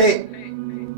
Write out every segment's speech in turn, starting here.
थे,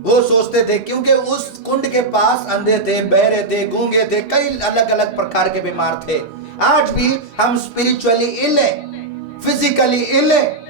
वो सोचते थे, क्योंकि उस कुंड के पास अंधे थे, बहरे थे, गूंगे थे, कई अलग अलग प्रकार के बीमार थे। आज भी हम स्पिरिचुअली इल है, फिजिकली इल है,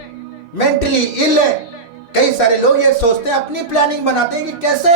मेंटली इल है। कई सारे लोग ये सोचते हैं, अपनी प्लानिंग बनाते हैं कि कैसे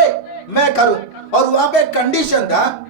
मैं करूं। और वहां पे कंडीशन था,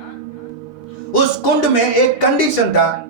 उस कुंड में एक कंडीशन था,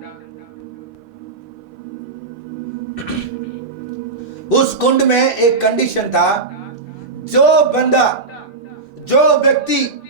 उस कुंड में एक कंडीशन था, जो बंदा, जो व्यक्ति,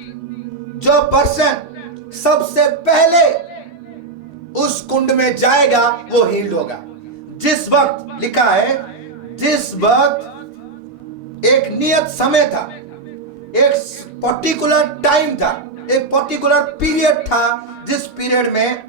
जो पर्सन सबसे पहले उस कुंड में जाएगा वो हील्ड होगा। जिस वक्त लिखा है, जिस वक्त एक नियत समय था, एक पर्टिकुलर टाइम था, एक पर्टिकुलर पीरियड था, जिस पीरियड में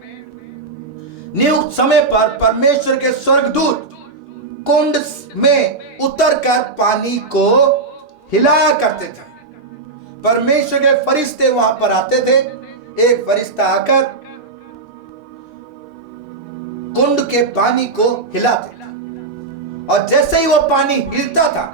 नियुक्त समय पर परमेश्वर के स्वर्गदूत कुंड में उतरकर पानी को हिलाया करते थे। परमेश्वर के फरिश्ते वहां पर आते थे। एक फरिश्ता आकर कुंड के पानी को हिलाते थे, और जैसे ही वो पानी हिलता था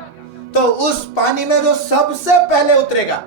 तो उस पानी में जो सबसे पहले उतरेगा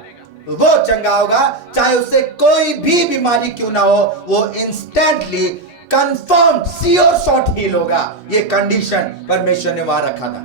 वो चंगा होगा, चाहे उससे कोई भी बीमारी क्यों ना हो, वो instantly confirm sure shot heal होगा। ये कंडीशन परमेश्वर ने वहां रखा था।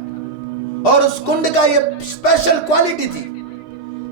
और उस कुंड का ये स्पेशल क्वालिटी थी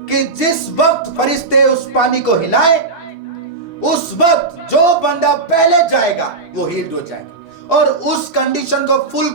कि जिस वक्त फरिश्ते उस पानी को हिलाए, उस वक्त जो बंदा पहले जाएगा वो हील्ड हो जाएगा। और उस कंडीशन को फुलफिल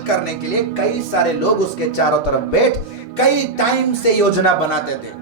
करने के लिए कई सारे लोग उसके चारों तरफ बैठ कई टाइम से योजना बनाते थे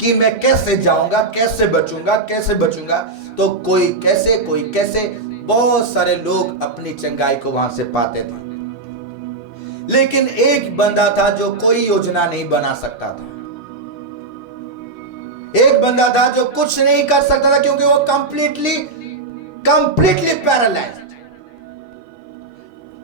कि मैं कैसे जाऊंगा, कैसे बचूंगा। तो कोई कैसे बहुत सारे लोग अपनी चंगाई को वहां से पाते थे। लेकिन एक बंदा था जो कोई योजना नहीं बना सकता था। एक बंदा था जो कुछ नहीं कर सकता था, क्योंकि वो कंप्लीटली पैरालाइज्ड।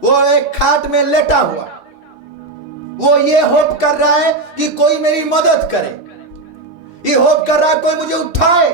वो एक खाट में लेटा हुआ, वो ये होप कर रहा है कि कोई मेरी मदद करे, ये होप कर रहा है कोई मुझे उठाए,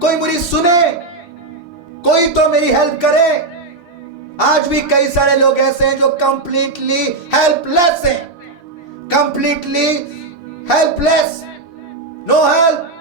कोई मुझे सुने, कोई तो मेरी हेल्प करे। आज भी कई सारे लोग ऐसे हैं जो कंप्लीटली हेल्पलेस हैं, कंप्लीटली हेल्पलेस, नो हेल्प,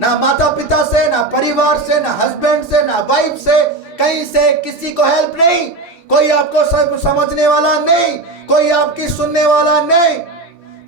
ना माता पिता से, ना परिवार से, ना हस्बैंड से, ना वाइफ से, कहीं से किसी को हेल्प नहीं। कोई आपको समझने वाला नहीं, कोई आपकी सुनने वाला नहीं,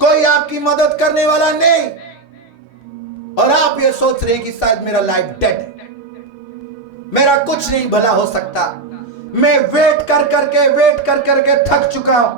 कोई आपकी मदद करने वाला नहीं। और आप ये सोच रहे हैं कि शायद मेरा लाइफ डेड है, मेरा कुछ नहीं भला हो सकता, मैं वेट कर करके थक चुका हूं।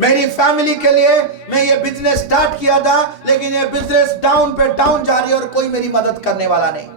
मेरी फैमिली के लिए मैं ये बिजनेस स्टार्ट किया था, लेकिन ये बिजनेस डाउन पे डाउन जा रही है और कोई मेरी मदद करने वाला नहीं।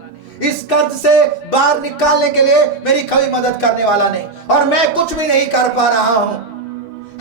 इस कर्ज से बाहर निकालने के लिए मेरी कोई मदद करने वाला नहीं, और मैं कुछ भी नहीं कर पा रहा हूं,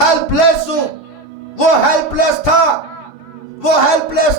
हेल्पलेस हूं। वो हेल्पलेस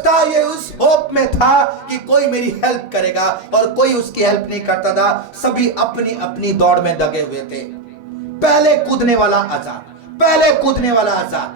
था, ये उस होप में था कि कोई मेरी हेल्प करेगा, और कोई उसकी हेल्प नहीं करता था। सभी अपनी अपनी दौड़ में लगे हुए थे। पहले कूदने वाला आजाद।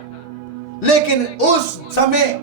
लेकिन उस समय,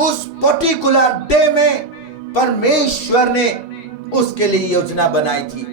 उस पर्टिकुलर डे में परमेश्वर ने उसके लिए योजना बनाई थी।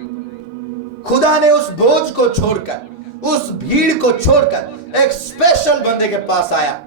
खुदा ने उस बोझ को छोड़कर, उस भीड़ को छोड़कर एक स्पेशल बंदे के पास आया।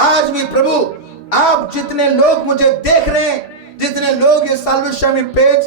आज भी प्रभु, आप जितने लोग मुझे देख रहे हैं, जितने लोग ये साल्वेशन पेज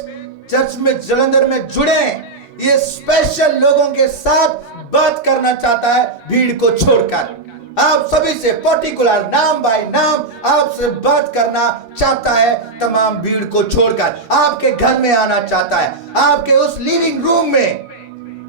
चर्च में जलंधर में जुड़े हैं, ये स्पेशल लोगों के साथ बात करना चाहता है, भीड़ को छोड़कर। आप सभी से पर्टिकुलर नाम बाय नाम आपसे बात करना चाहता है, तमाम भीड़ को छोड़कर आपके घर में आना चाहता है, आपके उस लिविंग रूम में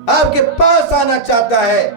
आपके पास आना चाहता है।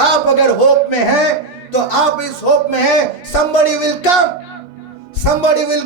आप अगर होप में हैं तो आप इस होप में हैं, somebody will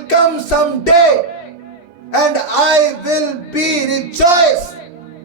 come someday and I will be rejoice।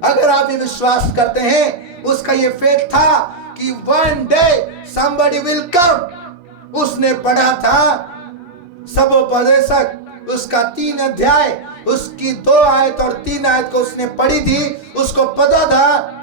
अगर आप ये विश्वास करते हैं, उसका ये फेथ था कि one day somebody will come। उसने पढ़ा था सबोपदेशक, उसका 3 अध्याय, उसकी 2 आयत और 3 आयत को उसने पढ़ी थी। उसको पता था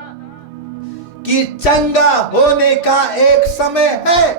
कि चंगा होने का एक समय है।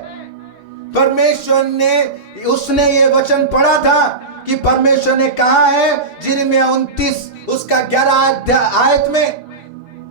परमेश्वर ने, उसने ये वचन पढ़ा था कि परमेश्वर ने कहा है यिर्मयाह 29 उसका 11 आयत में,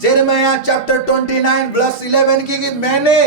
यिर्मयाह चैप्टर 29 वर्स 11 की, कि मैंने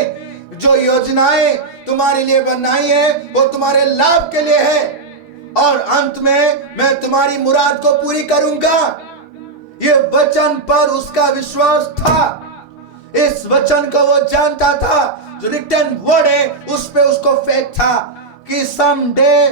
जो योजनाएं तुम्हारे लिए बनाई है वो तुम्हारे लाभ के लिए है, और अंत में मैं तुम्हारी मुराद को पूरी करूंगा। ये वचन पर उसका विश्वास था। इस वचन को वो जानता था, जो रिटन वर्ड है उस पे उसको फेथ था कि someday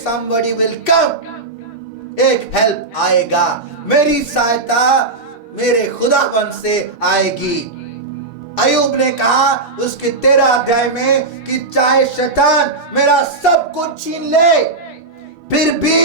somebody will come, एक हेल्प आएगा, मेरी सहायता मेरे खुदावन से आएगी। अय्यूब ने कहा उसके 13 अध्याय में कि चाहे शैतान मेरा सब कुछ छीन ले, फिर भी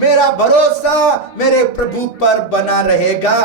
मेरा भरोसा मेरे प्रभु पर बना रहेगा,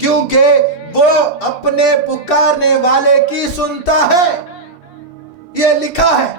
क्योंकि वो अपने पुकारने वाले की सुनता है। ये लिखा है।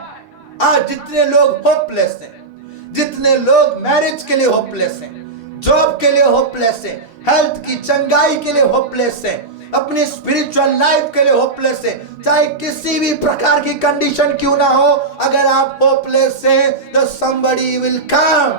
आज जितने लोग होपलेस हैं, जितने लोग मैरिज के लिए होपलेस हैं, जॉब के लिए होपलेस हैं, हेल्थ की चंगाई के लिए होपलेस हैं, अपनी स्पिरिचुअल लाइफ के लिए होपलेस है, चाहे किसी भी प्रकार की कंडीशन क्यों ना हो, अगर आप होपलेस हैं तो somebody will come।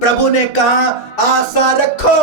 प्रभु ने कहा आशा रखो,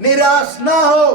निराश ना हो,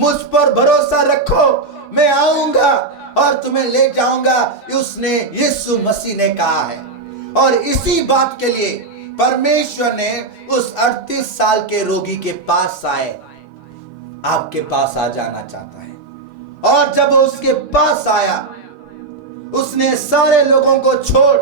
मुझ पर भरोसा रखो, मैं आऊंगा और तुम्हें ले जाऊंगा, उसने यीशु मसीह ने कहा है। और इसी बात के लिए परमेश्वर ने उस 38 साल के रोगी के पास आए, आपके पास आ जाना चाहता है। और जब उसके पास आया, उसने सारे लोगों को छोड़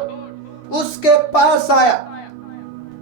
उसके पास आया,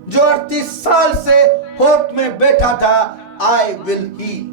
जो 38 साल से होप में बैठा था, आई विल हील,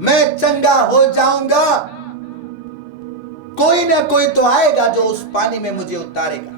मैं चंगा हो जाऊंगा। कोई ना कोई तो आएगा जो उस पानी में मुझे उतारेगा।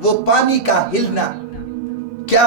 वो पानी का हिलना क्या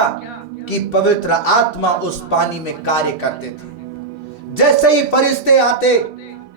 कि पवित्र आत्मा उस पानी में कार्य करते थे। जैसे ही फरिश्ते आते,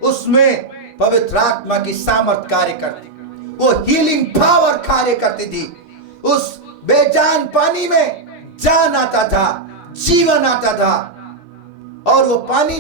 उसमें पवित्र आत्मा की सामर्थ कार्य करती, वो हीलिंग पावर कार्य करती थी। उस बेजान पानी में जान आता था, जीवन आता था, और वो पानी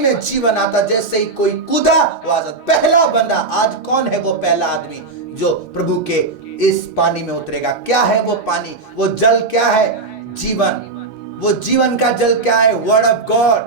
में जीवन आता। जैसे ही कोई कूदा, वो पहला बंदा, आज कौन है वो पहला आदमी जो प्रभु के इस पानी में उतरेगा? क्या है वो पानी? वो जल क्या है? जीवन। वो जीवन का जल क्या है? वर्ड ऑफ गॉड,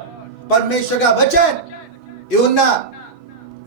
परमेश्वर का वचन।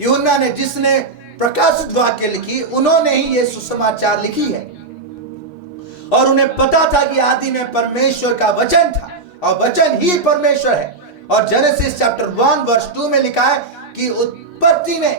यूहन्ना ने, जिसने प्रकाशित वाक्य लिखी, उन्होंने ही ये सुसमाचार लिखी है। और उन्हें पता था कि आदि में परमेश्वर का वचन था, और वचन ही परमेश्वर है। और जेनेसिस चैप्टर 1 वर्स 2 में लिखा है कि उत्पत्ति में,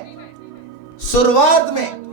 शुरुआत में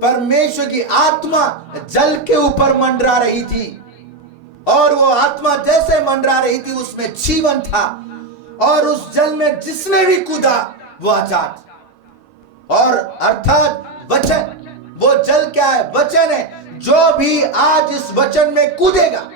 परमेश्वर की आत्मा जल के ऊपर मंडरा रही थी, और वो आत्मा जैसे मंडरा रही थी उसमें जीवन था, और उस जल में जिसने भी कूदा वो आजाद। और अर्थात वचन, वो जल क्या है? वचन है। जो भी आज इस वचन में कूदेगा,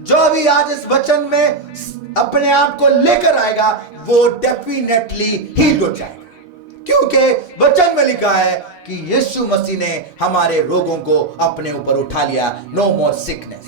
जो भी आज इस वचन में अपने आप को लेकर आएगा, वो डेफिनेटली हील हो जाएगा, क्योंकि वचन में लिखा है कि यीशु मसीह ने हमारे रोगों को अपने ऊपर उठा लिया। नो मोर सिकनेस।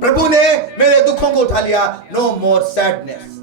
प्रभु ने मेरे दुखों को उठा लिया। नो मोर सैडनेस।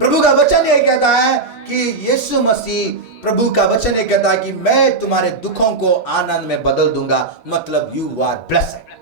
प्रभु का वचन यह कहता है कि यीशु मसीह, प्रभु का वचन यह कहता है कि मैं तुम्हारे दुखों को आनंद में बदल दूंगा। मतलब यू आर ब्लेस्ड।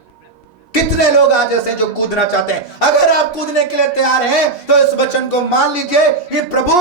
कितने लोग आज ऐसे जो कूदना चाहते हैं? अगर आप कूदने के लिए तैयार हैं तो इस वचन को मान लीजिए कि प्रभु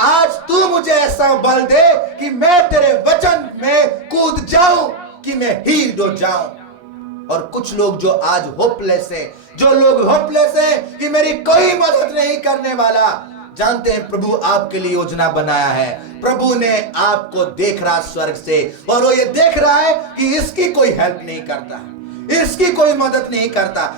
आज तू मुझे ऐसा बल दे कि मैं तेरे वचन में कूद जाऊं, कि मैं हील्ड हो जाऊं। और कुछ लोग जो आज होपलेस है, जो लोग होपलेस है कि मेरी कोई मदद नहीं करने वाला, जानते हैं प्रभु आपके लिए योजना बनाया है। प्रभु ने आपको देख रहा स्वर्ग से, और वो ये देख रहा है कि इसकी कोई हेल्प नहीं करता, इसकी कोई मदद नहीं करता।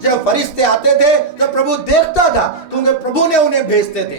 जब फरिश्ते आते थे तो प्रभु देखता था, क्योंकि प्रभु ने उन्हें भेजते थे।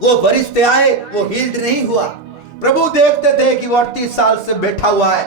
वो फरिश्ते आए, वो हील्ड नहीं हुआ। प्रभु देखते थे कि वो 38 साल से बैठा हुआ है।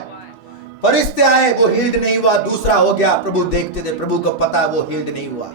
फरिश्ते आए, वो हील्ड नहीं हुआ, दूसरा हो गया। प्रभु देखते थे, प्रभु को पता वो हील्ड नहीं हुआ।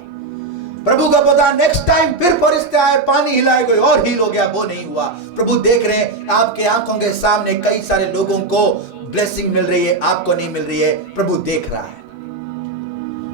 प्रभु का पता, नेक्स्ट टाइम फिर फरिश्ते आए, पानी हिलाए, कोई और हील हो गया, वो नहीं हुआ। प्रभु देख रहे हैं आपके आंखों के सामने कई सारे लोगों को ब्लेसिंग मिल रही है, आपको नहीं मिल रही है। प्रभु देख रहा है।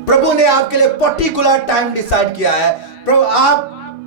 प्रभु ने आपके लिए पर्टिकुलर टाइम डिसाइड किया है। प्रभु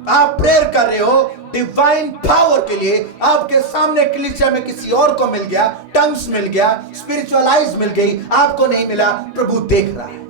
आप प्रेयर कर रहे हो डिवाइन पावर के लिए, आपके सामने कलीसिया में किसी और को मिल गया, टंग्स मिल गया, स्पिरिचुअल आइज मिल गई, आपको नहीं मिला। प्रभु देख रहा है।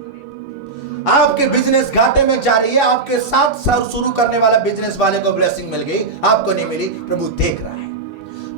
आपके बिजनेस घाटे में जा रही है, आपके साथ शुरू करने वाला बिजनेस वाले को ब्लेसिंग मिल गई, आपको नहीं मिली, प्रभु देख रहा है।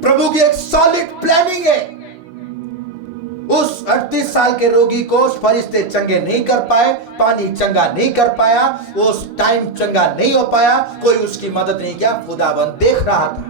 प्रभु की एक सॉलिड प्लानिंग है। उस 38 साल के रोगी को फरिश्ते चंगे नहीं कर पाए, पानी चंगा नहीं कर पाया, उस टाइम चंगा नहीं हो पाया, कोई उसकी मदद नहीं किया। खुदाबंद देख रहा था।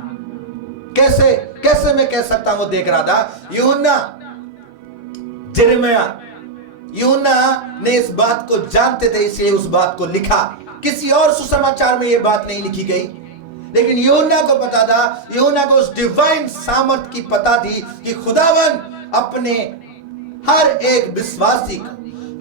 कैसे कैसे मैं कह सकता हूं वो देख रहा था? यूहन्ना, यिर्मयाह, यूहन्ना ने इस बात को जानते थे, इसलिए उस बात को लिखा। किसी और सुसमाचार में ये बात नहीं लिखी गई, लेकिन यूहन्ना को पता था, यूहन्ना को उस डिवाइन सामर्थ की पता थी कि खुदावन अपने हर एक विश्वासी को,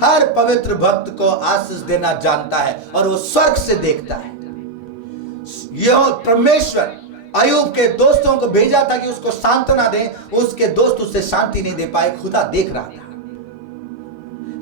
हर पवित्र भक्त को आशीष देना जानता है और वो स्वर्ग से देखता है। यह परमेश्वर अय्यूब के दोस्तों को भेजा था कि उसको सांत्वना दें, उसके दोस्त उससे शांति नहीं दे पाए। खुदा देख रहा था,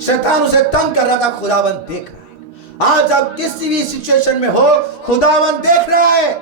शैतान उसे तंग कर रहा था, खुदावन देख रहा है। आज आप किसी भी सिचुएशन में हो, खुदावन देख रहा है।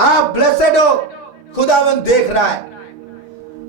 आप ब्लेसेड हो, खुदावन देख रहा है।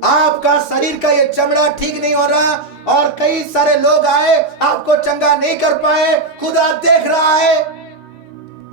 आपका शरीर का ये चमड़ा ठीक नहीं हो रहा और कई सारे लोग आए, आपको चंगा नहीं कर पाए, खुदा देख रहा है।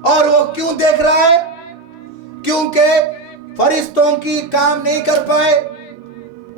और वो क्यों देख रहा है? क्योंकि फरिश्तों की काम नहीं कर पाए,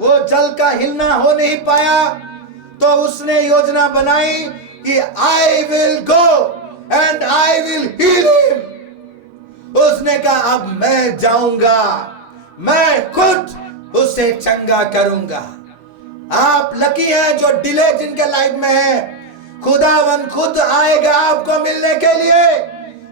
वो जल का हिलना हो नहीं पाया, तो उसने योजना बनाई कि I will go and I will heal him. उसने कहा अब मैं जाऊंगा, मैं खुद उसे चंगा करूंगा। आप लकी हैं जो डिले जिनके लाइफ में है। खुदावन खुद आएगा आपको मिलने के लिए।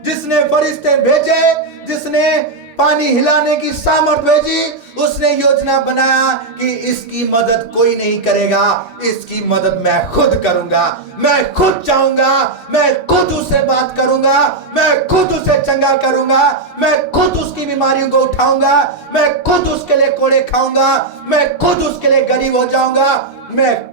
जिसने फरिश्ते भेजे, जिसने पानी हिलाने की सामर्थ भेजी, उसने योजना बनाया कि इसकी मदद कोई नहीं करेगा, इसकी मदद मैं खुद करूंगा। मैं खुद जाऊंगा, मैं खुद उससे बात करूंगा, मैं खुद उसे चंगा करूंगा, मैं खुद उसकी बीमारियों को उठाऊंगा, मैं खुद उसके लिए कोड़े खाऊंगा, मैं खुद उसके लिए गरीब हो जाऊंगा, मैं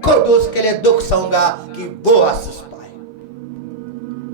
खुद उसके लिए दुख सहूंगा कि वो आशीष पाए।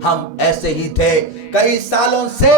हम ऐसे ही थे कई सालों से,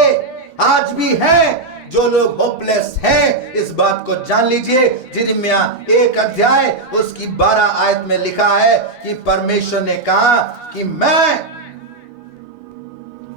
आज भी हैं जो लोग होपलेस हैं। इस बात को जान लीजिए। यिर्मयाह 1 अध्याय उसकी 12 आयत में लिखा है कि परमेश्वर ने कहा कि मैं,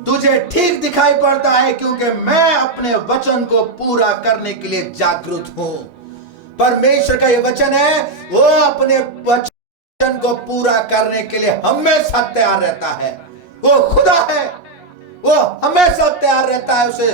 तुझे ठीक दिखाई पड़ता है क्योंकि मैं अपने वचन को पूरा करने के लिए जागरूक हूं। परमेश्वर का ये वचन है, वो अपने वचन को पूरा करने के लिए हमेशा तैयार रहता है। वो खुदा है, वो हमेशा तैयार रहता है उसे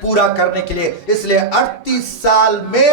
पूरा करने के लिए। इसलिए 38 साल में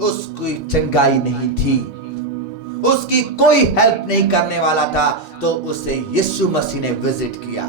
उसकी चंगाई नहीं थी, उसकी कोई हेल्प नहीं करने वाला था, तो उसे यीशु मसीह ने विजिट किया,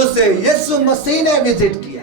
उसे यीशु मसीह ने विजिट किया।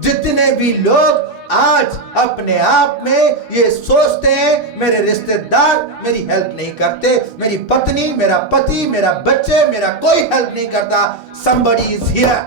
जितने भी लोग आज अपने आप में ये सोचते हैं मेरे रिश्तेदार मेरी हेल्प नहीं करते, मेरी पत्नी, मेरा पति, मेरा बच्चे, मेरा कोई हेल्प नहीं करता, somebody is here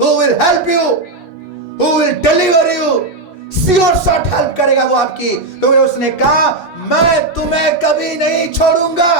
who will help you, who will deliver you, sure shot help करेगा वो आपकी, क्योंकि उसने कहा मैं तुम्हें कभी नहीं छोड़ूंगा।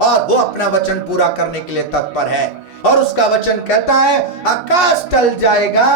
और वो अपना वचन पूरा करने के लिए तत्पर है। और उसका वचन कहता है आकाश टल जाएगा,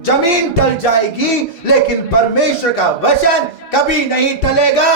जमीन टल जाएगी, लेकिन परमेश्वर का वचन कभी नहीं टलेगा।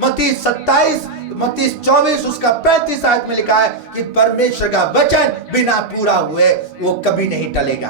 मत्ती 24 उसका 35 आयत में लिखा है कि परमेश्वर का वचन बिना पूरा हुए वो कभी नहीं टलेगा।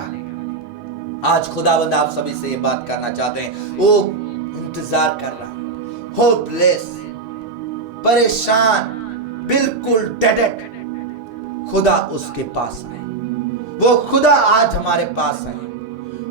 आज खुदाबंद आप सभी से ये बात करना चाहते हैं। वो इंतजार कर रहा, होपलेस, परेशान, बिल्कुल डेडेड, खुदा उसके पास है। वो खुदा आज हमारे पास है।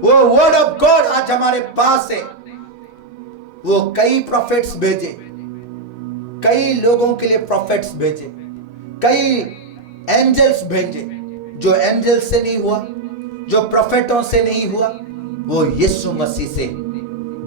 वो वर्ड ऑफ गॉड आज हमारे पास है। वो कई प्रोफेट्स भेजे, कई लोगों के लिए प्रोफेट्स भेजे, कई एंजल्स भेजे। जो एंजल से नहीं हुआ, जो प्रोफेटों से नहीं हुआ, वो यीशु मसीह से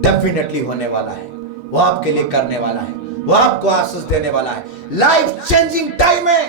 डेफिनेटली होने वाला है। वो आपके लिए करने वाला है, वो आपको आशीष देने वाला है। लाइफ चेंजिंग टाइम है।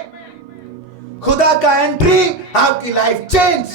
खुदा का एंट्री आपकी लाइफ चेंज।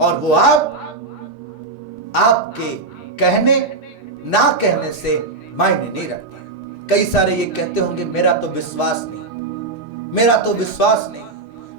और वो आपके कहने ना कहने से मायने नहीं रखता। कई सारे ये कहते होंगे मेरा तो विश्वास नहीं, मेरा तो विश्वास नहीं,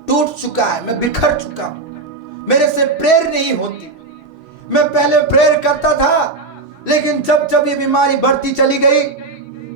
टूट चुका है, मैं बिखर चुका हूं, मेरे से प्रेयर नहीं होती। मैं पहले प्रेयर करता था, लेकिन जब जब ये बीमारी बढ़ती चली गई,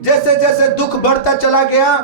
जैसे जैसे दुख बढ़ता चला गया,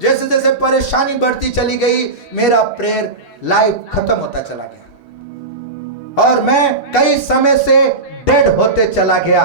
जैसे जैसे परेशानी बढ़ती चली गई, मेरा प्रेयर लाइफ खत्म होता चला गया और मैं कई समय से डेड होते चला गया।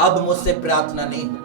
अब मुझसे प्रार्थना नहीं होती।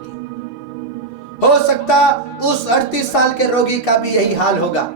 हो सकता उस 38 साल के रोगी का भी यही हाल होगा,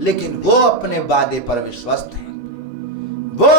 लेकिन वो अपने वादे पर विश्वस्त है। वो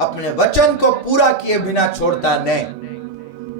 अपने वचन को पूरा किए बिना छोड़ता नहीं।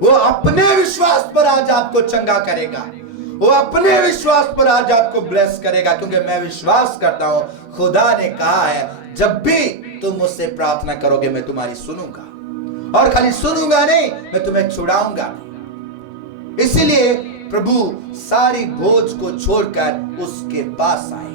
वो अपने विश्वास पर आज आपको चंगा करेगा। वो अपने विश्वास पर आज आपको ब्लेस करेगा, क्योंकि मैं विश्वास करता हूं खुदा ने कहा है जब भी तुम मुझसे प्रार्थना करोगे मैं तुम्हारी सुनूंगा, और खाली सुनूंगा नहीं, मैं तुम्हें छुड़ाऊंगा। इसीलिए प्रभु सारी बोझ को छोड़कर उसके पास आए।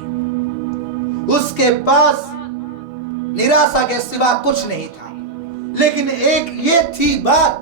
उसके पास निराशा के सिवा कुछ नहीं था, लेकिन एक ये थी बात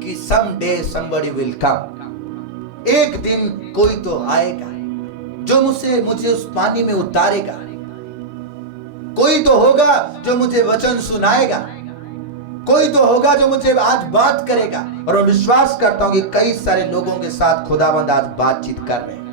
कि someday somebody will come। एक दिन कोई तो आएगा जो मुझे उस पानी में उतारेगा। कोई तो होगा जो मुझे वचन सुनाएगा। कोई तो होगा जो मुझे आज बात करेगा। और मैं विश्वास करता हूं कि कई सारे लोगों के साथ खुदावंद आज बातचीत कर रहे हैं।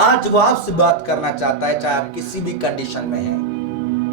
आज वो आपसे बात करना चाहता है, चाहे आप किसी भी कंडीशन में हैं।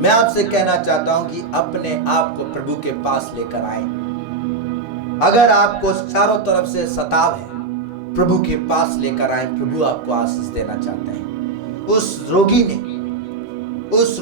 मैं आपसे कहना चाहता हूं कि अपने आप को प्रभु के पास लेकर आए। अगर आपको चारों तरफ से सताव है, प्रभु के पास लेकर आए। प्रभु आपको आशीष देना चाहते हैं। उस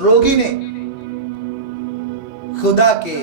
रोगी ने खुदा के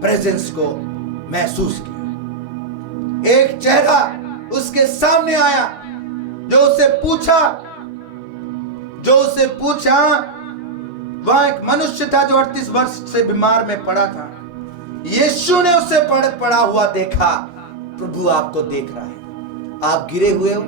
प्रेजेंस को महसूस किया। एक चेहरा उसके सामने आया जो उसे पूछा। वहां एक मनुष्य था जो 38 वर्ष से बीमार में पड़ा था। यीशु ने उसे पड़ा हुआ देखा। प्रभु आपको देख रहा है। आप गिरे हुए हो,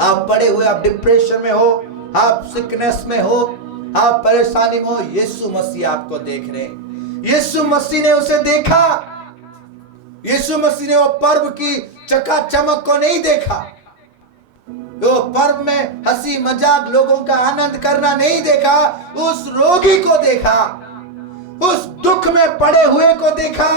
आप पड़े हुए, आप डिप्रेशन में हो, आप सिकनेस में हो, आप परेशानी में हो, यीशु मसीह आपको देख रहे हैं। यीशु मसीह ने उसे देखा। यीशु मसीह ने वो पर्व की चकाचमक को नहीं देखा। वो पर्व में हंसी मजाक लोगों का आनंद करना नहीं देखा। उस रोगी को देखा, उस दुख में पड़े हुए को देखा।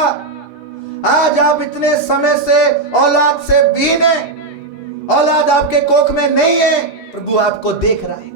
आज आप इतने समय से औलाद से बीन हैं, औलाद आपके कोख में नहीं है, प्रभु आपको देख रहा है।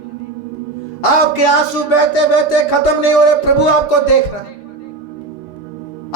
आपके आंसू बहते बहते खत्म नहीं हो रहे, प्रभु आपको देख रहा है।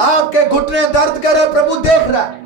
आपके घुटने दर्द कर रहे, प्रभु देख रहा है।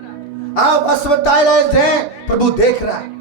आप अस्पतालाइज्ड हैं, प्रभु देख रहा है।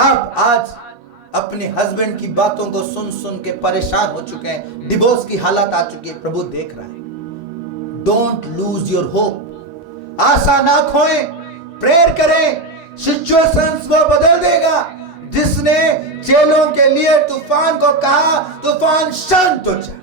आप आज अपने हस्बैंड की बातों को सुन सुन के परेशान हो चुके हैं, डिवोर्स की हालत आ चुकी है, प्रभु देख रहा है। Don't lose your hope. आशा ना खोएं, प्रेयर करें। सिचुएशंस को बदल देगा। जिसने चेलों के लिए तूफान को कहा, तूफान शांत हो जाए,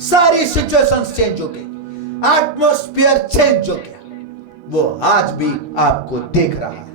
सारी सिचुएशंस चेंज हो गई, एटमॉस्फेयर चेंज हो गया। वो आज भी आपको देख रहा है।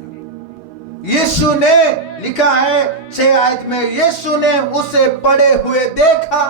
यीशु ने लिखा है 6 आयत में, यीशु ने उसे पड़े हुए देखा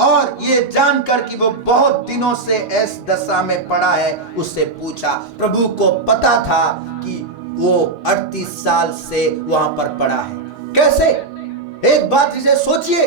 और ये जानकर कि वो बहुत दिनों से इस दशा में पड़ा है, उससे पूछा। प्रभु को पता था कि वो 38 साल से वहां पर पड़ा है। कैसे? एक बात इसे सोचिए,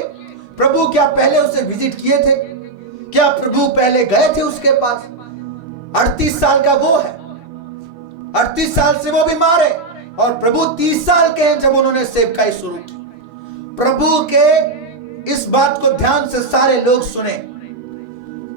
प्रभु क्या पहले उसे विजिट किए थे? क्या प्रभु पहले गए थे उसके पास? 38 साल का वो है, 38 साल से वो बीमार है, और प्रभु 30 साल के हैं जब उन्होंने सेवकाई शुरू की। प्रभु के इस बात को ध्यान से सारे लोग सुने।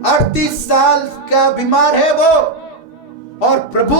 38 साल का बीमार है वो, और प्रभु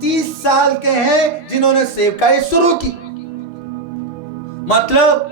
30 साल के हैं जिन्होंने सेवकाई शुरू की। मतलब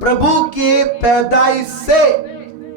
प्रभु के पैदाइश से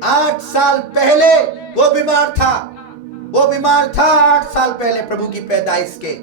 8 साल पहले वो बीमार था। वो बीमार था 8 साल पहले प्रभु की पैदाइश के।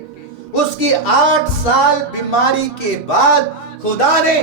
उसकी 8 साल बीमारी के बाद खुदा ने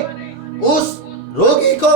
उस रोगी को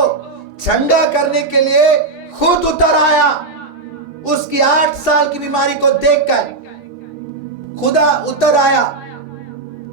चंगा करने के लिए खुद उतर आया। उसकी 8 साल की बीमारी को देखकर खुदा उतर आया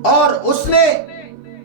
और उसने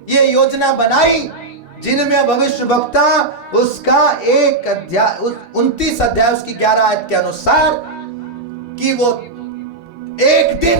ये योजना बनाई, जिनमें भविष्य वक्ता उसका 29 अध्याय उसकी 11 आयत के अनुसार कि वो एक दिन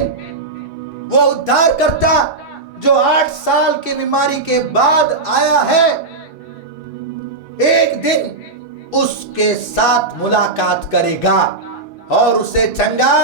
वो उद्धार करता जो 8 साल की बीमारी के बाद आया है, एक दिन उसके साथ मुलाकात करेगा और उसे चंगा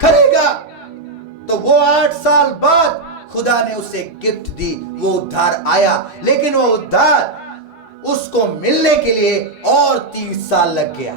करेगा। तो वो 8 साल बाद खुदा ने उसे गिफ्ट दी, वो उद्धार आया। लेकिन वो उद्धार उसको मिलने के लिए और 30 साल लग गया,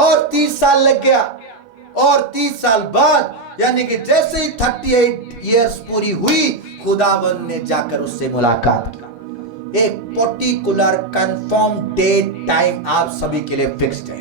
और 30 साल लग गया। और 30 साल बाद, यानी कि जैसे ही 38 इयर्स पूरी हुई, खुदावन ने जाकर उससे मुलाकात की। एक पर्टिकुलर कंफर्म डेट टाइम आप सभी के लिए फिक्स्ड है।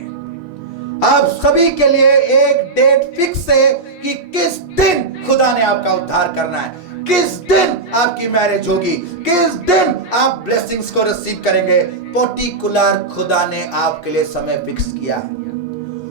आप सभी के लिए एक डेट फिक्स है कि किस दिन खुदा ने आपका उद्धार करना है, किस दिन आपकी मैरिज होगी, किस दिन आप ब्लेसिंग्स को रिसीव करेंगे। पर्टिकुलर खुदा ने आपके लिए समय फिक्स किया है।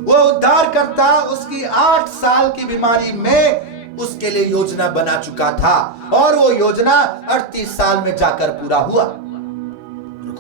वो उद्धार करता उसकी 8 साल की बीमारी में उसके लिए योजना बना चुका था, और वो योजना 38 साल में जाकर पूरा हुआ।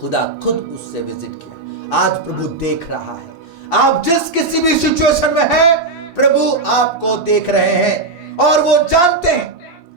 खुदा खुद उससे विजिट किया। आज प्रभु देख रहा है। आप जिस किसी भी सिचुएशन में हैं, प्रभु आपको देख रहे हैं और वो जानते हैं।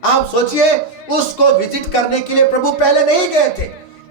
आप सोचिए, उसको विजिट करने के लिए प्रभु पहले नहीं गए थे,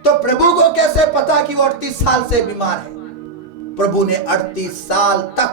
तो प्रभु को कैसे पता कि वो 38 साल से बीमार है। प्रभु ने 38 साल तक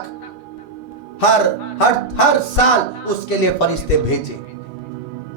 हर साल उसके लिए फरिश्ते भेजे,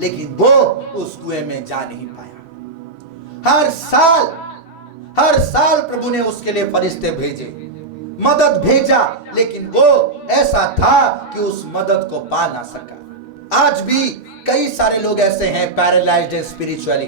लेकिन वो उस कुएं में जा नहीं पाया। हर साल प्रभु ने उसके लिए फरिश्ते भेजे, मदद भेजा, लेकिन वो ऐसा था कि उस मदद को पा ना सका। आज भी कई सारे लोग ऐसे हैं पैरालाइज्ड स्पिरिचुअली।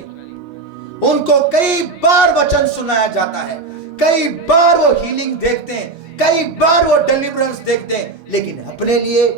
उनको कई बार वचन सुनाया जाता है, कई बार वो हीलिंग देखते हैं, कई बार वो डिलीवरेंस देखते हैं, लेकिन अपने लिए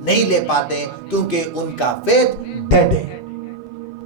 नहीं ले पाते क्योंकि उनका फेथ डेड है।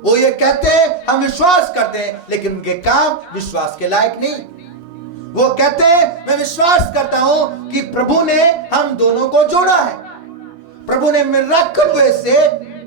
वो ये कहते हैं हम विश्वास करते हैं, लेकिन उनके काम विश्वास के लायक नहीं। वो कहते हैं मैं विश्वास करता हूं कि प्रभु ने हम दोनों को जोड़ा है, प्रभु ने मिरेकल वे से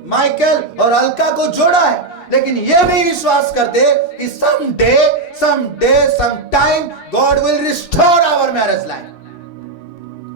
माइकल और अलका को जोड़ा है, लेकिन ये नहीं विश्वास करते कि someday sometime God will restore our marriage life।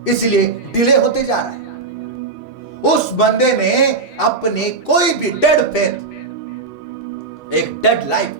इसलिए डिले होते जा रहा है। उस बंदे ने अपने कोई भी डेड फेथ, एक डेड लाइफ।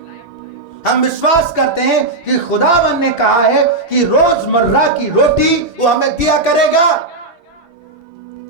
हम विश्वास करते हैं कि खुदावन ने कहा है कि रोजमर्रा की रोटी वो हमें दिया करेगा,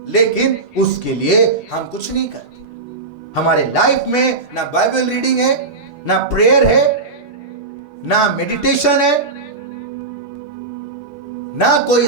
लेकिन उसके लिए हम कुछ नहीं करते। हमारे लाइफ में ना बाइबल रीडिंग है, ना प्रेयर है, ना मेडिटेशन है, ना कोई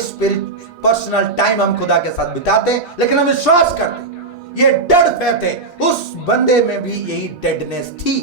पर्सनल टाइम हम खुदा के साथ बिताते हैं, लेकिन हम विश्वास करते हैं ये डेड फेथ है। उस बंदे में भी यही डेडनेस थी,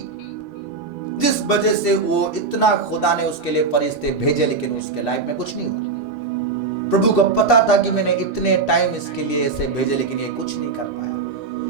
जिस वजह से वो इतना खुदा ने उसके लिए फरिश्ते भेजे, लेकिन उसके लाइफ में कुछ नहीं हुआ। प्रभु को पता था कि मैंने इतने टाइम इसके लिए ऐसे भेजे, लेकिन ये कुछ नहीं कर पाया।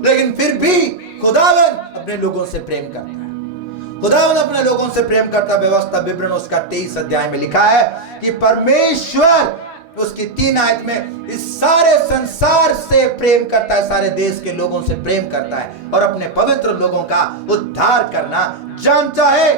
लेकिन फिर भी खुदावन अपने लोगों से प्रेम करता है। खुदावन अपने लोगों से प्रेम करता है। व्यवस्था विवरण उसका 23 अध्याय में लिखा है कि परमेश्वर उसकी 3 आयत में इस सारे संसार से प्रेम करता है, सारे देश के लोगों से प्रेम करता है और अपने पवित्र लोगों का उद्धार करना जानता है।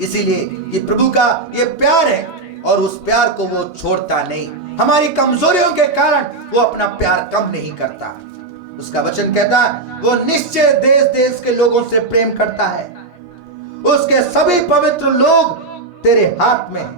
इसीलिए ये प्रभु का ये प्यार है और उस प्यार को वो छोड़ता नहीं। हमारी कमजोरियों के कारण वो अपना प्यार कम नहीं करता। उसका वचन कहता है वो निश्चय देश देश के लोगों से प्रेम करता है। उसके सभी पवित्र लोग तेरे हाथ में हैं,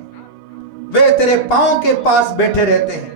वे तेरे पांव के पास बैठे रहते हैं,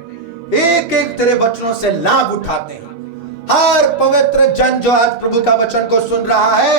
एक एक तेरे वचनों से लाभ उठाते हैं। हर पवित्र जन जो आज प्रभु का वचन को सुन रहा है,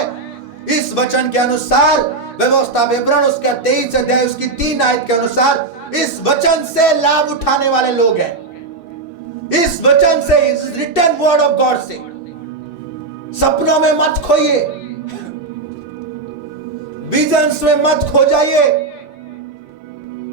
इस वचन के अनुसार व्यवस्था विवरण उसका 23 अध्याय उसकी 3 आयत के अनुसार इस वचन से लाभ उठाने वाले लोग हैं। इस वचन से, इस रिटन वर्ड ऑफ गॉड से सपनों में मत खोइए, विजन्स में मत खो जाइए,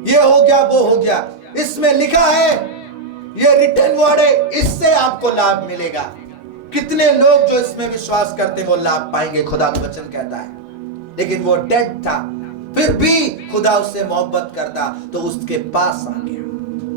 ये हो गया वो हो गया। इसमें लिखा है, ये रिटन वर्ड है, इससे आपको लाभ मिलेगा। कितने लोग जो इसमें विश्वास करते हैं वो लाभ पाएंगे, खुदा का वचन कहता है। लेकिन वो डेड था, फिर भी खुदा उससे मोहब्बत करता तो उसके पास आ गया।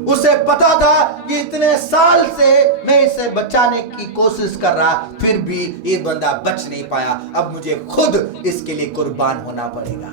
उसे पता था कि इतने साल से मैं इसे बचाने की कोशिश कर रहा, फिर भी ये बंदा बच नहीं पाया। अब मुझे खुद इसके लिए कुर्बान होना पड़ेगा।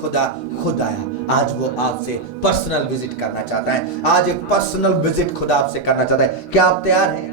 खुदा खुद आया। आज वो आपसे पर्सनल विजिट करना चाहता है। आज एक पर्सनल विजिट खुदा आपसे करना चाहता है। क्या आप तैयार हैं?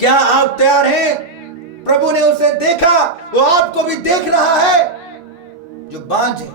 क्या आप तैयार हैं? प्रभु ने उसे देखा, वो आपको भी देख रहा है। जो बांझ है,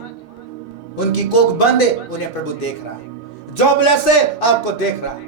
उनकी कोख बंद है, उन्हें प्रभु देख रहा है। जॉबलेस है, आपको देख रहा है।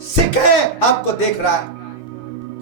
सीखें, आपको देख रहा है।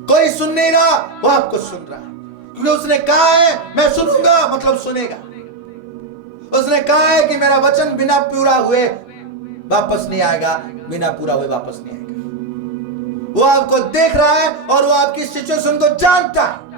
कोई सुन नहीं रहा, वो आपको सुन रहा है, क्योंकि उसने कहा है मैं सुनूंगा, मतलब सुनेगा। उसने कहा है कि मेरा वचन बिना पूरा हुए वापस नहीं आएगा, बिना पूरा हुए वापस नहीं आएगा। वो आपको देख रहा है और वो आपकी सिचुएशन को जानता है।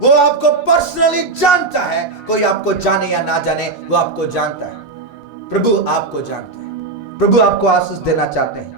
वो आपको पर्सनली जानता है। कोई आपको जाने या ना जाने, वो आपको जानता है। प्रभु आपको जानता है। प्रभु आपको आशीष देना चाहते हैं।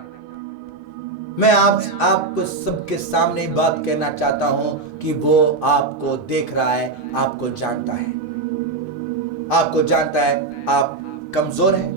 मैं आपको सबके सामने बात कहना चाहता हूं कि वो आपको देख रहा है, आपको जानता है, आपको जानता है। आप कमजोर हैं,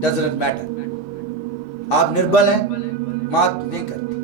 डजंट मैटर। आप निर्बल हैं, बात नहीं करती।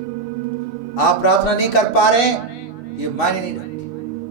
आप प्रार्थना नहीं कर पा रहे हैं, ये मायने नहीं रखती।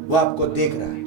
वो आपको देख रहा है।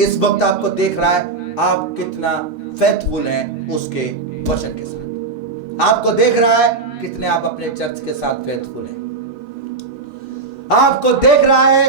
इस वक्त आपको देख रहा है आप कितना फेथफुल हैं उसके वचन के साथ। आपको देख रहा है कितने आप अपने चर्च के साथ फेथफुल हैं। आपको देख रहा है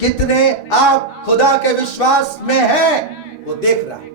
कितने आप खुदा के विश्वास में हैं। वो देख रहा है।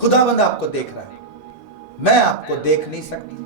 खुदावंद आपको देख रहा है। मैं आपको देख नहीं सकती,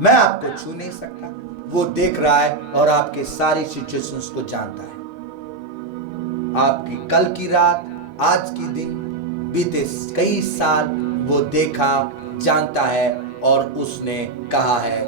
मैं आपको छू नहीं सकता। वो देख रहा है और आपके सारी सिचुएशंस को जानता है। आपकी कल की रात, आज की दिन, बीते कई साल वो देखा, जानता है और उसने कहा है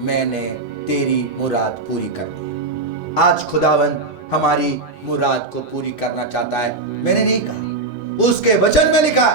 मैंने तेरी मुराद पूरी कर दी। आज खुदावंद हमारी मुराद को पूरी करना चाहता है। मैंने नहीं कहा, उसके वचन में लिखा,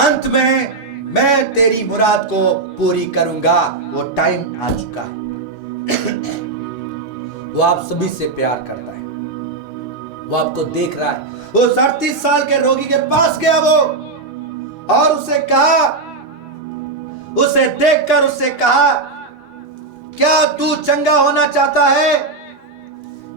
अंत में मैं तेरी मुराद को पूरी करूंगा। वो टाइम आ चुका है। वो आप सभी से प्यार करता है। वो आपको देख रहा है। वो 38 साल के रोगी के पास गया वो, और उसे कहा, उसे देखकर उससे कहा, क्या तू चंगा होना चाहता है?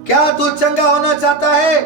क्या तू चंगा होना चाहता है?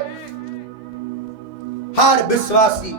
हर विश्वासी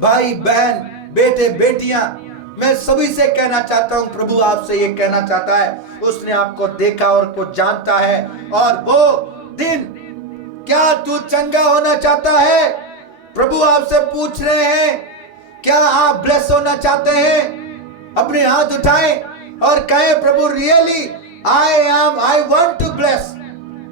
भाई बहन, बेटे बेटियां, मैं सभी से कहना चाहता हूं, प्रभु आपसे ये कहना चाहता है, उसने आपको देखा और को जानता है। और वो दिन, क्या तू चंगा होना चाहता है? प्रभु आपसे पूछ रहे हैं, क्या आप ब्लेस होना चाहते हैं? अपने हाथ उठाएं और कहें, प्रभु really I want to bless.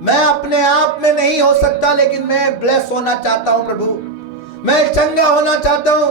मैं अपने आप में नहीं हो सकता, लेकिन मैं ब्लेस होना चाहता हूं प्रभु। मैं चंगा होना चाहता हूं,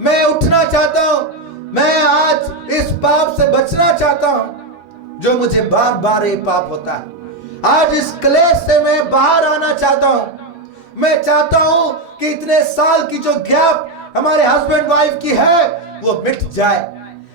मैं उठना चाहता हूं, मैं आज इस पाप से बचना चाहता हूं जो मुझे बार बार ये पाप होता है। आज इस क्लेश से मैं बाहर आना चाहता हूं। मैं चाहता हूं कि इतने साल की जो गैप हमारे हस्बैंड वाइफ की है वो मिट जाए।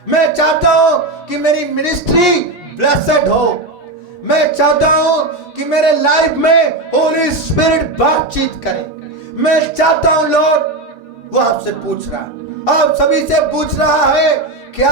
मैं चाहता हूं कि मेरी मिनिस्ट्री ब्लेस्ड हो। मैं चाहता हूं कि मेरे लाइफ में होली स्पिरिट बातचीत करे। मैं चाहता हूं लॉर्ड, वो आपसे पूछ रहा है, आप सभी से पूछ रहा है, क्या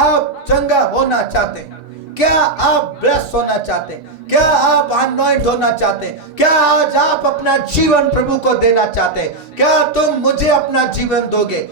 आप चंगा होना चाहते हैं? क्या आप ब्लेस होना चाहते हैं? क्या आप अनॉइंट होना चाहते हैं? क्या आज आप अपना जीवन प्रभु को देना चाहते हैं? क्या तुम मुझे अपना जीवन दोगे?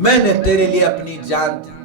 मैंने तेरे लिए अपनी जान दी,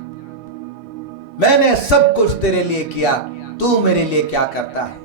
मैंने सब कुछ तेरे लिए किया, तू मेरे लिए क्या करता है?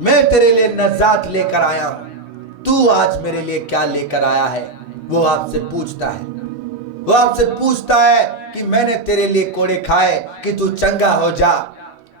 मैं तेरे लिए नजात लेकर आया हूं, तू आज मेरे लिए क्या लेकर आया है? वो आपसे पूछता है। वो आपसे पूछता है कि मैंने तेरे लिए कोड़े खाए कि तू चंगा हो जा।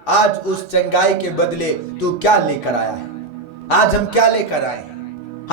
आज उस चंगाई के बदले तू क्या लेकर आया है? आज हम क्या लेकर आए हैं?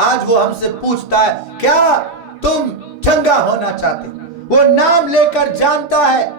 आज वो हमसे पूछता है, क्या तुम चंगा होना चाहते? वो नाम लेकर जानता है।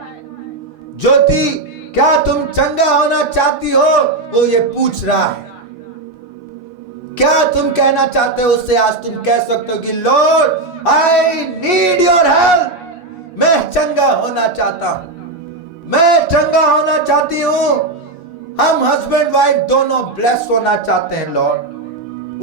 ज्योति, क्या तुम चंगा होना चाहती हो? वो ये पूछ रहा है। क्या तुम कहना चाहते हो उससे? आज तुम कह सकते हो कि Lord I need your help. मैं चंगा होना चाहता हूं, मैं चंगा होना चाहती हूं। हम हस्बैंड वाइफ दोनों ब्लेस होना चाहते हैं लॉर्ड।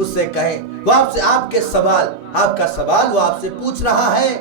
उससे कहें, वो आपसे आपके सवाल, आपका सवाल वो आपसे पूछ रहा है।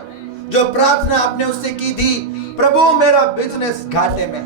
जो प्रार्थना आपने उससे की थी, प्रभु मेरा बिजनेस घाटे में,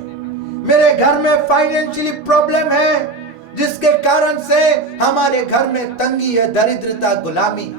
मेरे घर में फाइनेंशियली प्रॉब्लम है जिसके कारण से हमारे घर में तंगी है, दरिद्रता, गुलामी।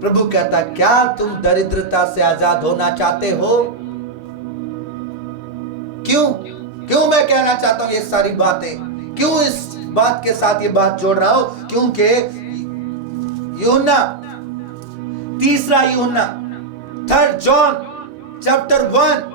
प्रभु कहता, क्या तुम दरिद्रता से आजाद होना चाहते हो? क्यों मैं कहना चाहता हूं ये सारी बातें? क्यों इस बात के साथ ये बात जोड़ रहा हूं? क्योंकि यूहन्ना, तीसरा यूहन्ना, 3 जॉन चैप्टर 1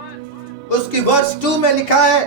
उसकी वर्ष 2 में लिखा है,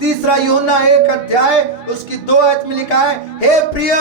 3 यूहन्ना 1 अध्याय उसकी 2 आयत में लिखा है, हे प्रिय,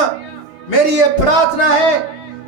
मेरी ये प्रार्थना है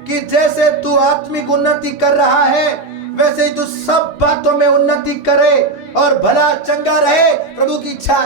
कि जैसे तू आत्मिक उन्नति कर रहा है वैसे ही तू सब बातों में उन्नति करे और भला चंगा रहे। प्रभु की इच्छा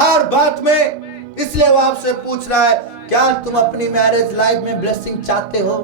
हर बात में। इसलिए वो आपसे पूछ रहा है, क्या तुम अपनी मैरिज लाइफ में ब्लेसिंग चाहते हो?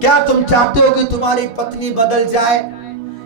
क्या तुम चाहते हो कि तुम्हारी पत्नी बदल जाए?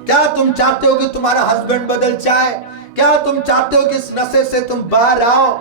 क्या तुम चाहते हो कि तुम्हारा हस्बैंड बदल जाए? क्या तुम चाहते हो कि इस नशे से तुम बाहर आओ?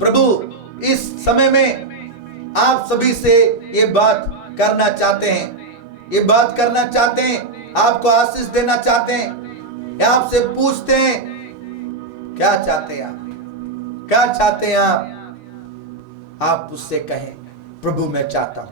प्रभु इस समय में आप सभी से ये बात करना चाहते हैं, ये बात करना चाहते हैं, आपको आशीष देना चाहते हैं। आपसे पूछते हैं, क्या चाहते हैं आप? क्या चाहते हैं आप उससे कहें, प्रभु मैं चाहता हूं।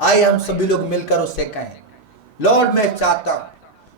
आइए हम सभी लोग मिलकर उससे कहें, लॉर्ड मैं चाहता हूं,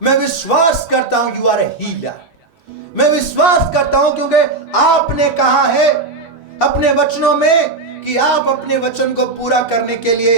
मैं विश्वास करता हूं यू आर ए हीलर। मैं विश्वास करता हूं क्योंकि आपने कहा है अपने वचनों में कि आप अपने वचन को पूरा करने के लिए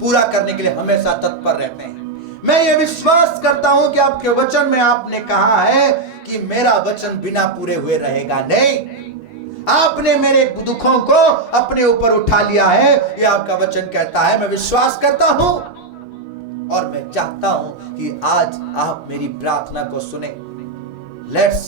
पूरा करने के लिए हमेशा तत्पर रहते हैं। मैं ये विश्वास करता हूं कि आपके वचन में आपने कहा है कि मेरा वचन बिना पूरे हुए रहेगा नहीं। आपने मेरे दुखों को अपने ऊपर उठा लिया है, ये आपका वचन कहता है। मैं विश्वास करता हूं और मैं चाहता हूं कि आज आप मेरी प्रार्थना को सुने। Let's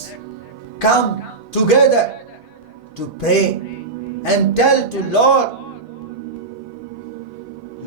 come together to pray and tell to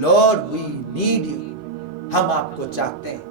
Lord we need you. हम आपको चाहते हैं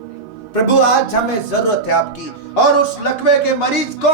प्रभु, आज हमें जरूरत है आपकी। और उस लकवे के मरीज को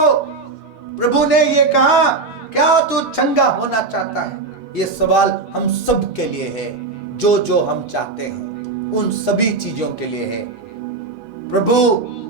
प्रभु ने ये कहा, क्या तू चंगा होना चाहता है? ये सवाल हम सब के लिए है। जो हम चाहते हैं उन सभी चीजों के लिए है। प्रभु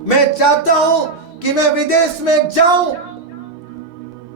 मैं चाहता हूं कि मैं विदेश में जाऊं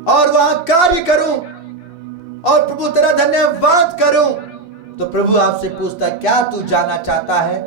और वहां कार्य करूं और प्रभु तेरा धन्यवाद करूं। तो प्रभु आपसे पूछता, क्या तू जाना चाहता है?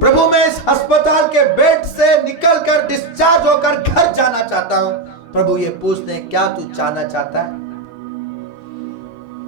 प्रभु मैं इस अस्पताल के बेड से निकलकर डिस्चार्ज होकर घर जाना चाहता हूं। प्रभु ये पूछते हैं, क्या तू जाना चाहता है?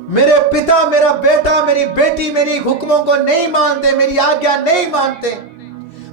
मेरे पिता, मेरा बेटा, मेरी बेटी मेरी हुक्मों को नहीं मानते, मेरी आज्ञा नहीं मानते।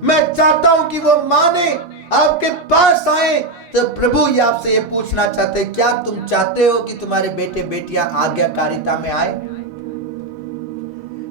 मैं चाहता हूं कि वो माने, आपके पास आए। तो प्रभु ये आपसे ये पूछना चाहते, क्या तुम चाहते हो कि तुम्हारे बेटे बेटियां आज्ञाकारिता में आए?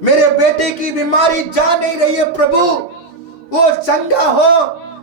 मेरे बेटे की बीमारी जा नहीं रही है प्रभु, वो चंगा हो।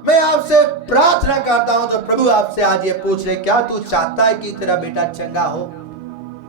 मैं आपसे प्रार्थना करता हूं। तो प्रभु आपसे आज ये पूछ रहे, क्या तू चाहता है कि तेरा बेटा चंगा हो?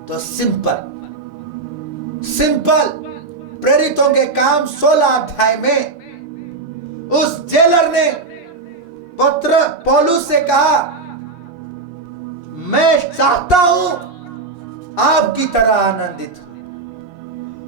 तो सिंपल प्रेरितों के काम 16 अध्याय में उस जेलर ने पत्र पौलुस से कहा, मैं चाहता हूं आपकी तरह आनंदित,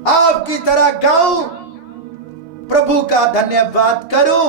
आपकी तरह गाऊं, प्रभु का धन्यवाद करूं।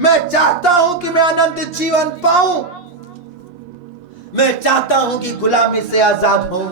मैं चाहता हूं कि मैं आनंदित जीवन पाऊं। मैं चाहता हूं कि गुलामी से आजाद हूं।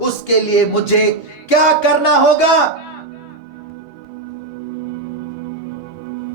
उसके लिए मुझे क्या करना होगा?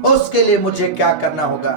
उसके लिए मुझे क्या करना होगा?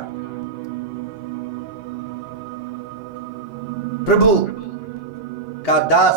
प्रभु का दास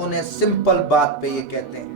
उन्हें सिंपल बात पे ये कहते हैं,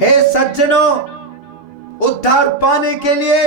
हे सज्जनों, उद्धार पाने के लिए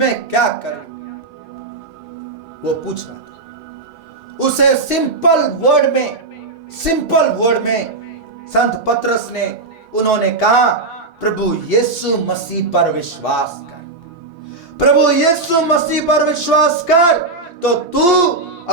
मैं क्या करूं? वो पूछ रहा था। उसे सिंपल वर्ड में संत पतरस ने उन्होंने कहा, प्रभु यीशु मसीह पर विश्वास कर। प्रभु यीशु मसीह पर विश्वास कर तो तू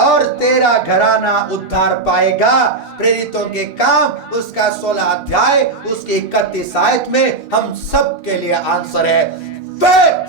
और तेरा घराना उद्धार पाएगा। प्रेरितों के काम उसका 16 अध्याय उसके 31 आयत में हम सब के लिए आंसर है, फेथ।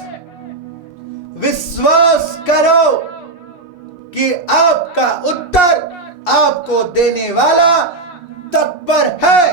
विश्वास करो कि आपका उत्तर आपको देने वाला तत्पर है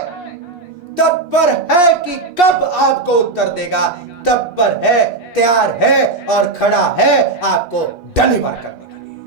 कि कब आपको उत्तर देगा। तत्पर है, तैयार है और खड़ा है आपको डिलीवर करने के लिए।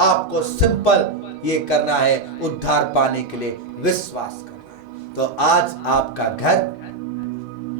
आपको सिंपल ये करना है, उद्धार पाने के लिए विश्वास करना है। तो आज आपका घर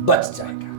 बच जाएगा,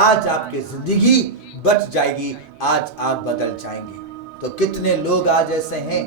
आज आपकी जिंदगी बच जाएगी, आज आप बदल जाएंगे। तो कितने लोग आज ऐसे हैं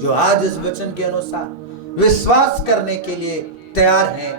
जो आज इस वचन के अनुसार विश्वास करने के लिए तैयार हैं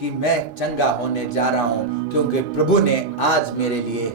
कि मैं चंगा होने जा रहा हूं, क्योंकि प्रभु ने आज मेरे लिए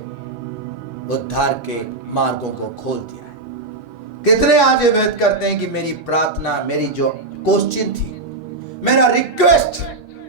उद्धार के मार्गों को खोल दिया है। कितने आज ये व्यक्त करते हैं कि मेरी प्रार्थना, मेरी जो क्वेश्चन थी, मेरा रिक्वेस्ट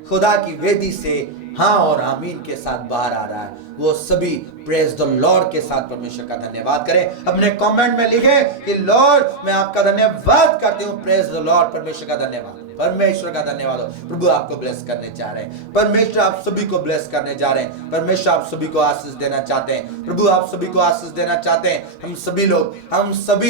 खुदा की वेदी से हाँ और आमीन के साथ बाहर आ रहा है, वो सभी प्रेज द लॉर्ड के साथ परमेश्वर का धन्यवाद करें। अपने कमेंट में लिखें कि लॉर्ड मैं आपका धन्यवाद करती हूँ, प्रेज द लॉर्ड, परमेश्वर का धन्यवाद, परमेश्वर का धन्यवाद हो। प्रभु आपको ब्लेस करने जा रहे हैं, परमेश्वर आप सभी को ब्लेस करने जा रहे हैं, परमेश्वर आप सभी को आशीष देना चाहते हैं, प्रभु आप सभी को आशीष देना चाहते हैं। हम सभी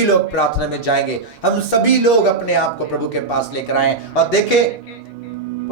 लोग प्रार्थना में जाएंगे, हम सभी लोग अपने आप को प्रभु के पास लेकर आए। और देखे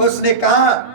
उसने कहा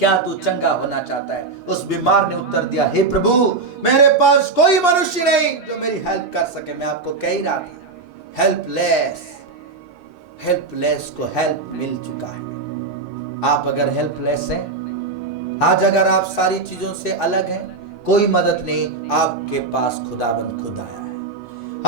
क्या तू चंगा होना चाहता है? उस बीमार ने उत्तर दिया, हे प्रभु मेरे पास कोई मनुष्य नहीं जो मेरी हेल्प कर सके। मैं आपको कह ही रहा था, हेल्पलेस को हेल्प मिल चुका है। आप अगर हेल्पलेस हैं, आज अगर आप सारी चीजों से अलग हैं, कोई मदद नहीं, आपके पास खुदावंद खुद आया है,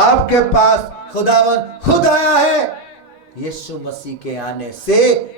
आपके पास खुदावंद खुद आया है। यीशु मसीह के आने से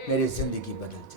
मेरी जिंदगी बदल जाएगी,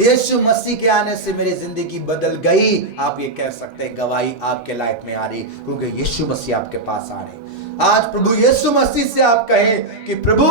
यीशु मसीह के आने से मेरी जिंदगी बदल गई। आप ये कह सकते हैं, गवाही आपके लाइफ में आ रही, क्योंकि यीशु मसीह आपके पास आ रहे। आज प्रभु यीशु मसीह से आप कहें कि प्रभु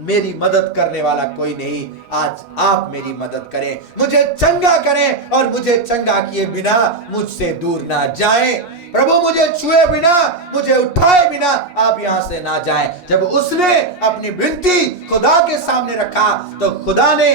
मेरी मदद करने वाला कोई नहीं, आज आप मेरी मदद करें, मुझे चंगा करें, और मुझे चंगा किए बिना मुझसे दूर ना जाएं। प्रभु मुझे छुए बिना, मुझे उठाए बिना आप यहां से ना जाएं। जब उसने अपनी विनती खुदा के सामने रखा तो खुदा ने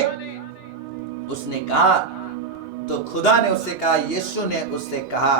उससे कहा, यीशु ने उससे कहा,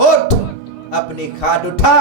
उठ अपनी खाट उठा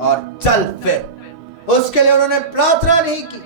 और चल फिर। उसके लिए उन्होंने प्रार्थना नहीं की,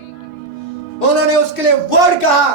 उन्होंने उसके लिए वर्ड कहा,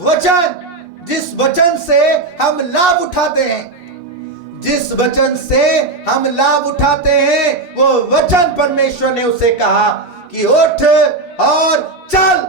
वचन, जिस वचन से हम लाभ उठाते हैं, जिस वचन से हम लाभ उठाते हैं, वो वचन परमेश्वर ने उसे कहा कि उठ और चल।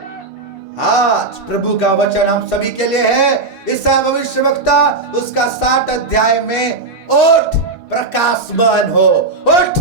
आज प्रभु का वचन हम सभी के लिए है। ईसाया भविष्यवक्ता उसका 60 अध्याय में, उठ प्रकाशमान हो, उठ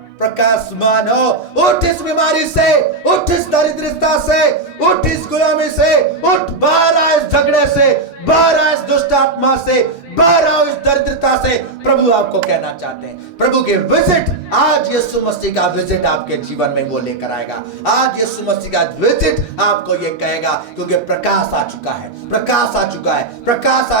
प्रकाशमान हो, उठ इस बीमारी से, उठ इस दरिद्रता से, उठ इस गुलामी से, उठ बाहर आ इस झगड़े से, बाहर आ इस दुष्ट आत्मा से, बाहर आओ इस दरिद्रता से। प्रभु आपको कहना चाहते हैं, प्रभु के विजिट, आज यीशु मसीह का विजिट आपके जीवन में वो लेकर आएगा। आज यीशु मसीह का विजिट आपको ये कहेगा, क्योंकि प्रकाश आ चुका है, प्रकाश आ चुका है, प्रकाश आ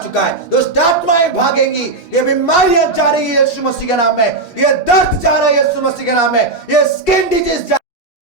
चुका है। दुष्ट आत्माएं भागेंगी, ये बीमारियां जा रही है यीशु मसीह के नाम में, ये दर्द जा रहा है यीशु मसीह के नाम में, ये स्किन डिजीज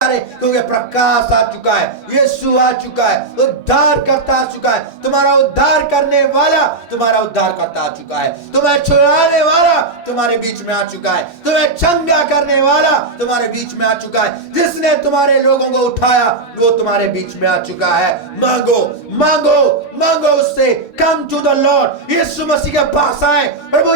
क्योंकि प्रकाश आ चुका है, यीशु आ चुका है, उद्धार करता आ चुका है। तुम्हारा उद्धार करने वाला तुम्हारा उद्धार करता आ चुका है, तुम्हें छुड़ाने वाला तुम्हारे बीच में आ चुका है, तुम्हें चंगा करने वाला तुम्हारे बीच में आ चुका है। जिसने तुम्हारे लोगों को उठाया वो तुम्हारे बीच में आ चुका है। मांगो मांगो मांगो उससे। कम टू द लॉर्ड, यीशु मसीह के पास आए, प्रभु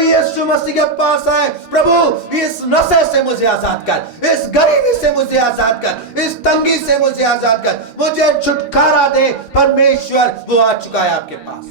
यीशु मसीह के पास आए। प्रभु इस नशे से मुझे आजाद कर, इस गरीबी से मुझे आजाद कर, इस तंगी से मुझे आजाद कर, मुझे छुटकारा दे। परमेश्वर वो आ चुका है आपके पास।